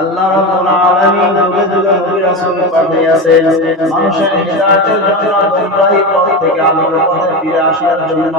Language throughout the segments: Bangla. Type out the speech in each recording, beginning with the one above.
আল্লাহ রাব্বুল আলামিন যুগে যুগে নবী রাসূল পাঠিয়েছেন মানুষের হিদায়াতের জন্য, গোমরাহি পথ থেকে আলোর পথে ফিরে আসার জন্য।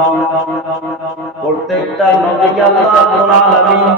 প্রত্যেকটা নবীকে আল্লাহ রাব্বুল আলামিন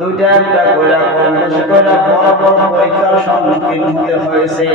দুইটা একটা কইরা কম বেশি কইরা বড় বড় পরীক্ষার সম্মুখীন হতে হয়েছে।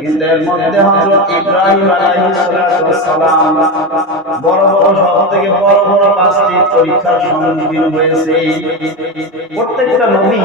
কিন্তু এর মধ্যে হযরত ইব্রাহিম আলাইহিস সালাম বড় বড় সবথেকে বড় বড় পাঁচটি পরীক্ষার সম্মুখীন হয়েছে। প্রত্যেকটা নবী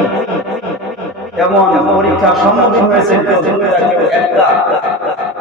এমন পরীক্ষার সম্মুখীন হয়েছে, কেউ দুইটা কেউ একটা,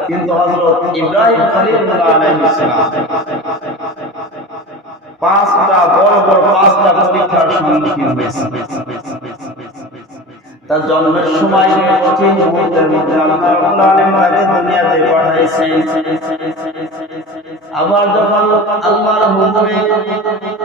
কিন্তু হযরত ইব্রাহিম খলিলুল্লাহ আলাইহিস সালাম পাঁচটা বড় বড় পাঁচটা পরীক্ষার সম্মুখীন হয়েছে। তার জন্মের সময় কঠিন মুহূর্তের মধ্যে আল্লাহ রাব্বুল আলামিন তাকে দুনিয়াতে পাঠাইছেন। আবার যখন আল্লাহর হুকুমে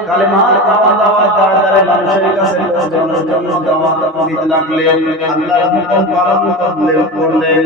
কালেমার দাওয়াত দ্বারা মানুষের কাছে পৌঁছানোর জন্য দাওয়াত দিতে লাগলেন, আল্লাহর হুকুম পালন করলেন,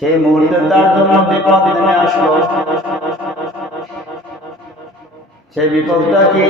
সেই মুহূর্তে তার জন্য বিপদ নেমে আসলো। সেই বিপদটা কি?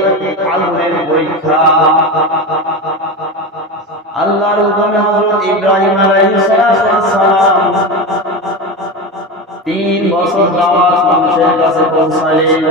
আগুনের পরীক্ষা। আল্লাহর হুকুমে হযরত ইব্রাহিম আলাইহিস সালাম 3 বছর দাওয়াত মানুষের কাছে পৌঁছালেন।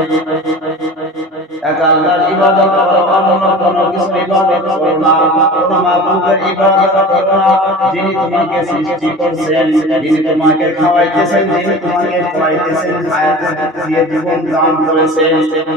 এক আল্লাহর ইবাদত করো, অন্য কোনো কিছুর ইবাদত করো না, কোনো মাখলুকের ইবাদত করো না। যিনি তোমাকে সৃষ্টি করেছেন, যিনি তোমাকে খাওয়াইতেছেন, যিনি তোমাকে পড়াইতেছেন, হায়াত দিয়ে জীবন দান করেছেন,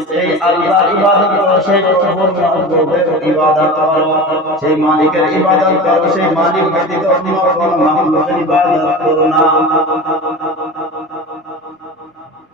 সেই আল্লাহর ইবাদত করো, সেই প্রভুর মাহবুবের ইবাদত করো, সেই মালিকের ইবাদত করো, সেই মালিক ব্যতীত অন্য কোনো মাখলুকের ইবাদত করো না।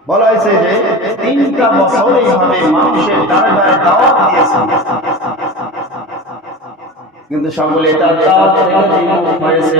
বলা হয়েছে যে 3টা বছর এইভাবে মানুষের দ্বারে দ্বারে দাওয়াত দিয়েছে, কিন্তু সকলে তার দাওয়াত থেকে বিমুখ হয়েছে।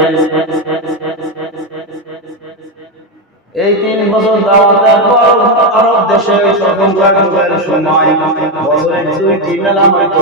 এই 3 বছর দাওয়াতের পর আরব দেশে তখনকার যুগের সময় বছরে 2টি মেলা হইত।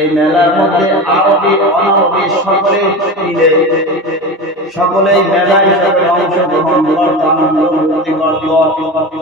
এই মেলার মধ্যে আরবি অনারবি সকলেই মেলায় অংশগ্রহণ করত, আনন্দ ফুর্তি করত।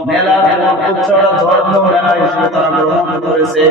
মেলার উৎসব ধর্ম মেলায় তারা গ্রহণ করেছে।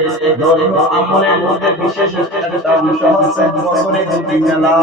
ধর্ম আমলের মধ্যে বিশেষ একটা অংশ হচ্ছে বছরে 2টি মেলা।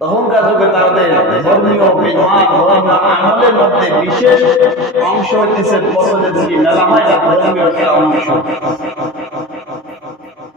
তখনকার যুগে তাদের ধর্মীয় বিধান ধর্ম আমলের মধ্যে বিশেষ অংশ হইতেছে বছরে 2টি মেলা হয়, ধর্মীয় একটা অংশ।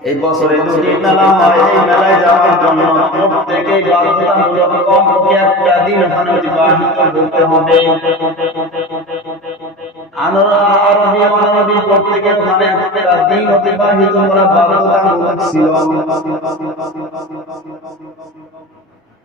এই বছরে 2টি মেলা হয়। এই মেলায় যাওয়ার জন্য প্রত্যেকেই বাধ্যতামূলক কমপক্ষে একটা দিন ওখানে অতিবাহিত করতে হবে। আরবি অনারবি প্রত্যেকে ওখানে একটা দিন অতিবাহিত করা বাধ্যতামূলক ছিল।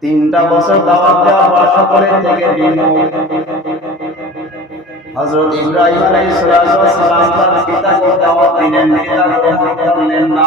3টা বছর দাওয়াত দেওয়ার পর সকলের থেকে বিমুখ। হযরত ইব্রাহিম আলাইহিস সালাম তার পিতাকে দাওয়াত দিলেন, পিতা গ্রহণ করলেন না,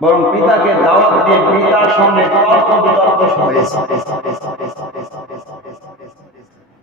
বরং পিতাকে দাওয়াত দিয়ে পিতার সঙ্গে তর্ক বিতর্ক হয়েছে।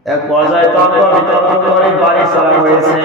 এক পর্যায়ে তর্ক বিতর্ক করে বাড়ি ছাড়া হয়েছে।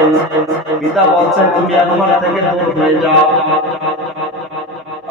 পিতা বলছেন, তুমি আমার থেকে দূর হয়ে যাও।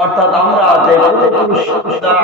অর্থাৎ আমরা যে পূর্বপুরুষ দ্বারা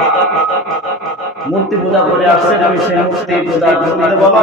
মূর্তি পূজা করে আসছে, তুমি সেই মূর্তি পূজা করতে বলো,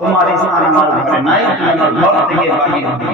তোমার স্থান আমার ঘরে নাই, তুমি আমার ঘর থেকে বাহির হবে।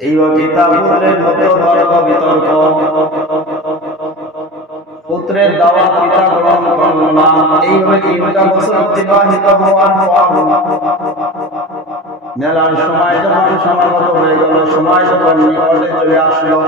এইভাবে পিতা পুত্রের মধ্যে তর্ক বিতর্ক। পুত্রের দাওয়াত পিতা গ্রহণ করল না। এইভাবে 3টা বছর অতিবাহিত হওয়ার পর মেলার সময় যখন সমাগত হয়ে গেল, সময় যখন নিকটে চলে আসলো,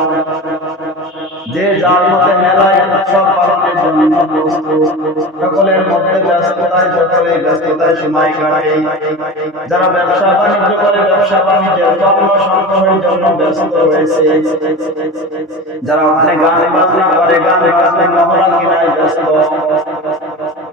যে যার মতে মেলায় উৎসব পালনের জন্য প্রস্তুত। সকলের মধ্যে ব্যস্ততায় সময় কাটে। যারা ব্যবসা বাণিজ্য করে ব্যবসা বাণিজ্যের কর্ম সংগ্রহের জন্য ব্যস্ত রয়েছে। যারা ওখানে গান বাজনা করে গান বাজনা মহড়া কিনায় ব্যস্ত।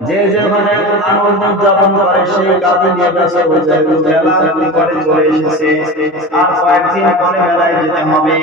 যে যেখানে আনন্দ উদযাপন করে সেই কাজে নিয়ে ব্যস্ত হয়ে যায়। মেলা নিকটে চলে এসেছে, আর কয়েকদিন পরে মেলায় যেতে হবে।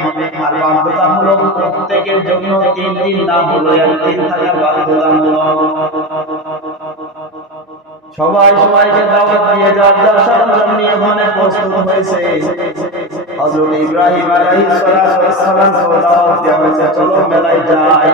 আর বাধ্যতামূলক প্রত্যেকের জন্য 3 দিন না হলো 1 দিন থাকা বাধ্যতামূলক। সবাই সবাইকে দাওয়াত দিয়ে যার যার সরঞ্জাম নিয়ে ওখানে প্রস্তুত হয়েছে। হযরত ইব্রাহিম আলাইহিস সালাম দাওয়াত দেওয়া হয়েছে, চলো মেলায় যাই।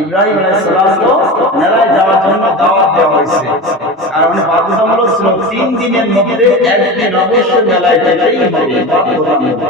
ইব্রাহিম আলাইহিস সালাম তো মেলায় যাওয়ার 3 দিনের মধ্যে একদিন অবশ্যই মেলায় যেতেই হবে বাধ্যতামূলক।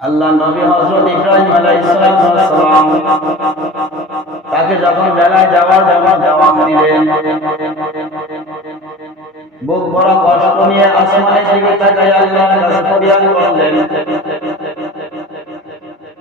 আল্লাহ নবী হযরত ইব্রাহিম আলাইহিস সালাম তাকে যখন মেলায় যাওয়ার দাওয়াত দিলেন, বুক বড় কষ্ট নিয়ে আসমানের দিকে তাকিয়ে আল্লাহর কাছে ফরিয়াদ করলেন।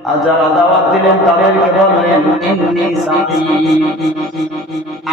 আর যারা দাওয়াত দিলেন তাদেরকে বললেন ইন্নী সাকিম,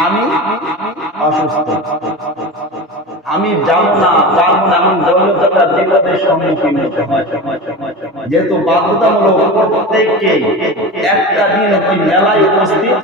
আমি অসুস্থ, আমি যাবো না এমন দৌলতটা বিপদের সম্মুখীন হতে হয়। যেহেতু বাধ্যতামূলক প্রত্যেককে একটা দিন একটি মেলায় উপস্থিত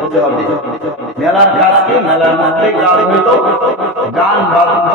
হতে হবে। মেলার কাজ কি? মেলার মধ্যে কাজ হইতো গান বাদ্য,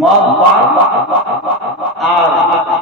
মদ পান আর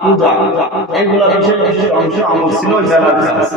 পূজা, এগুলা বিশেষ বিশেষ অংশ আমল ছিল মেলার কাজ।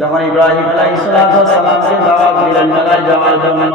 যখন ইব্রাহিম আলাইহিস সালামকে দাওয়াত দিলেন মেলায় যাওয়ার জন্য,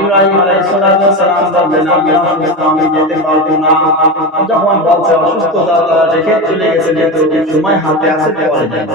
ইব্রাহিম আলাইহিস সালাম বললেন আমি অসুস্থ, আমি যেতে পারবো না। যখন বলছে অসুস্থতা তারা রেখে চলে গেছে, যেহেতু সময় হাতে আছে পরে যাবে।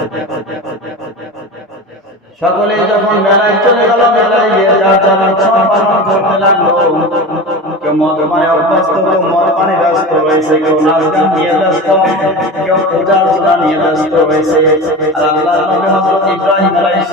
সকলে যখন মেলায় চলে গেল, মেলায় গিয়ে যার যার ইচ্ছা পালন করতে লাগলো। কেউ মদ পানে অভ্যস্ত, কেউ মদ পানে ব্যস্ত রয়েছে, কেউ নাচ গান নিয়ে ব্যস্ত, কেউ পূজা অর্চনা নিয়ে ব্যস্ত রয়েছে। আর আল্লাহর নবী হযরত ইব্রাহিম আলাইহিস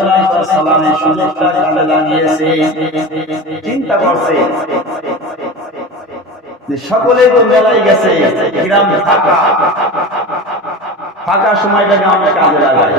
সালাম এই সুযোগটা কাজে লাগিয়েছে। চিন্তা করছে যে সকলেই তো মেলায় গেছে, গ্রাম ফাঁকা সময়টাকে আমি কাজে লাগাই।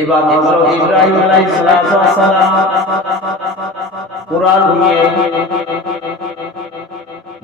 এবার হযরত ইব্রাহিম আলাইহিস সালাম কুরআন নিয়ে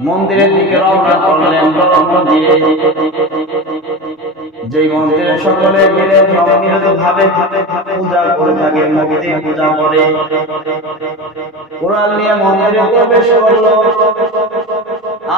মন্দিরের দিকে রওনা করলেন। মন্দিরে, যেই মন্দিরে সকলে মিলে সম্মিলিতভাবে পূজা করে থাকে, মূর্তি পূজা করে, কুরআন নিয়ে মন্দিরে প্রবেশ করলো।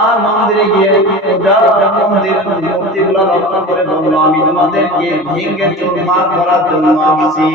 আর মন্দিরে গিয়ে পূজা মন্দির মূর্তিগুলো রক্ষা করে বলল আমি তোমাদেরকে ভেঙে চুরমার করার জন্য আসছি,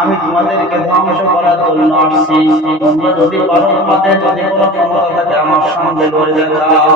আমি তোমাদেরকে ধ্বংস করার জন্য আসছি। তোমরা যদি পারো, তোমাদের যদি কোনো ক্ষমতা থাকে আমার সঙ্গে লড়ে দেখাও।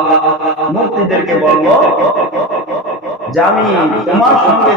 মূর্তিদেরকে বলবো যে আমি তোমার সঙ্গে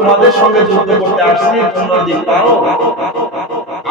তোমাদের সঙ্গে যুদ্ধ করতে আসছি, তোমরা যদি পারো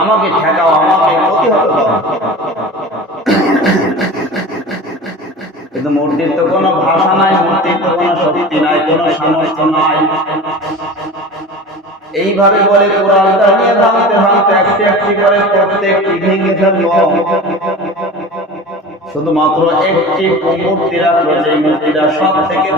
আমাকে ঠেকাও, আমাকে প্রতিহত করো। কিন্তু মূর্তির তো কোনো ভাষা নাই, মূর্তির তো কোনো শক্তি নাই, কোনো সামর্থ্য নাই। এইভাবে বলে কুরআনটা নিয়ে ভাঙতে ভাঙতে একটি একটি করে প্রত্যেকটি ভেঙে ফেললো। শুধুমাত্র একটি মূর্তি রাখলো, যে মূর্তিটা সব থেকে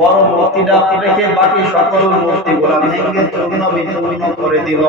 বড় মূর্তিটা রেখে বাকি সকল মূর্তিগুলা ভেঙে চূর্ণ বিচূর্ণ করে দিল।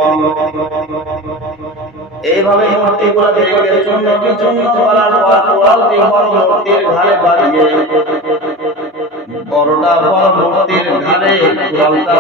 এইভাবে মূর্তিগুলা ভেঙে চূর্ণ বিচূর্ণ করার পর কুরআনটি বড় মূর্তির ঘাড়ে বাড়িয়ে, বড় মূর্তির ঘাড়ে কুরআনটা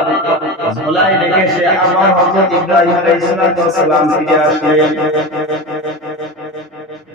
ঝোলাই রেখে সে আবার হযরত ইব্রাহিম আলাইহিস সালাম ফিরে আসলেন।